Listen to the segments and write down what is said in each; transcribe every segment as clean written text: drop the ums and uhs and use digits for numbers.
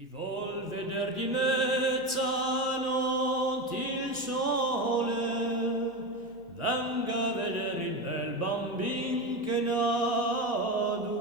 Chi vuol veder di mezzanotte il sole, venga a vedere il bel bambin che nato.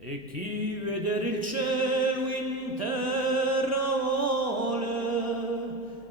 E chi veder il cielo in terra vuole,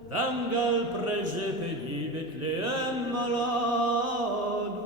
venga al presepe di Betlem malato.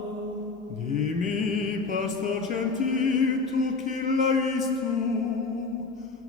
Dimmi, pastor gentil, tu chi l'hai visto,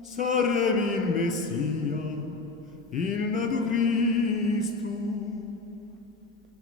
sarevi il Messia, il nato Cristo.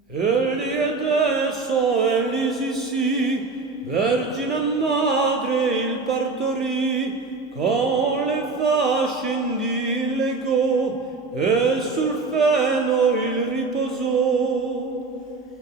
Egli adesso, egli sì, Vergine Madre il partorì, con le fasce indi legò, e sul feno il riposò.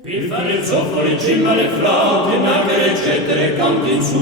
Piffano il zoffolo, il cimbale, le flauti, nacchere, eccetera, canti in su.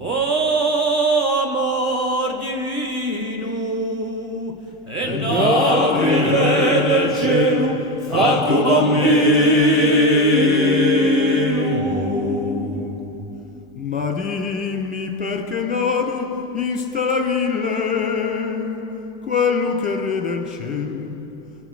Oh, amor divino, e nato il re del cielo, fatto bambino. Ma dimmi perché nato in stella ville, quello che è re del cielo,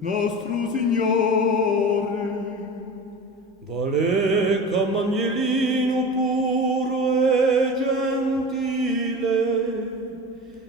nostro Signore. Vale cammanielino puro e gentile,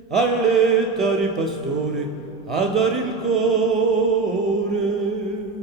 all'età pastore a dare il cuore.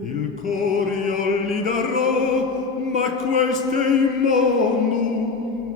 Il cuore io gli darò, ma questo è immondo.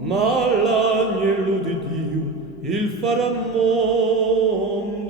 Ma l'agnello di Dio il farà mondo.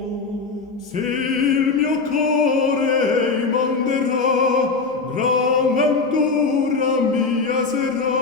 Se il mio cuore manderà, gran ventura mia sarà,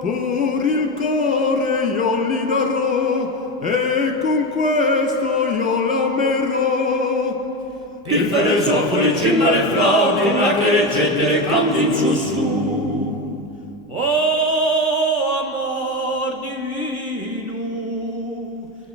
pur il cuore io gli darò, e con questo io l'amerò. Piffere, zoffoli, cimbale, flauti, nacchere, eccetera, canti in su. Oh, amor divino,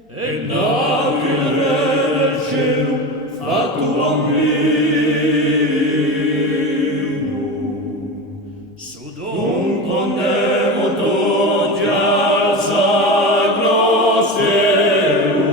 e nato il re del cielo, fatto bambino. Su dunque andiamo tutti al sacro cielo,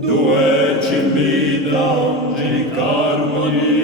dove ci invita angelica armonia.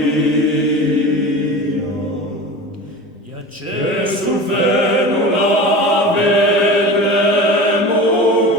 E c'è sul feno la vedremo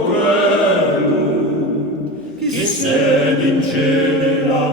quello, chi sede in cielo là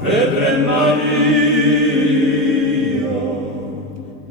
vedremo Maria.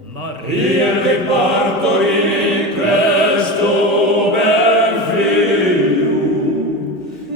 Maria che partorì questo bel figlio,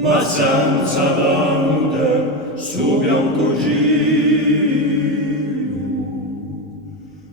ma senza danno su bianco giro.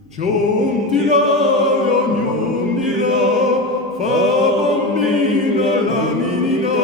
Giunti là, ognuno di là, fa bambina la ninina,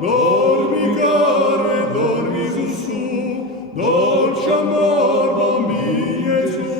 dormi care, dormi su, dolce amor bambini Gesù.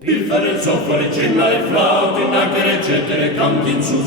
Piffere, zoffoli, cimbale, flauti, nacchere, eccetera, canti in su.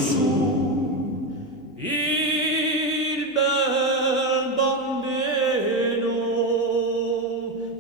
Il bel bambino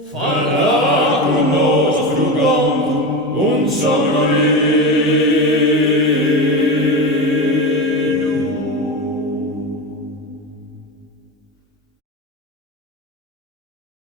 farà con nostro canto un sonno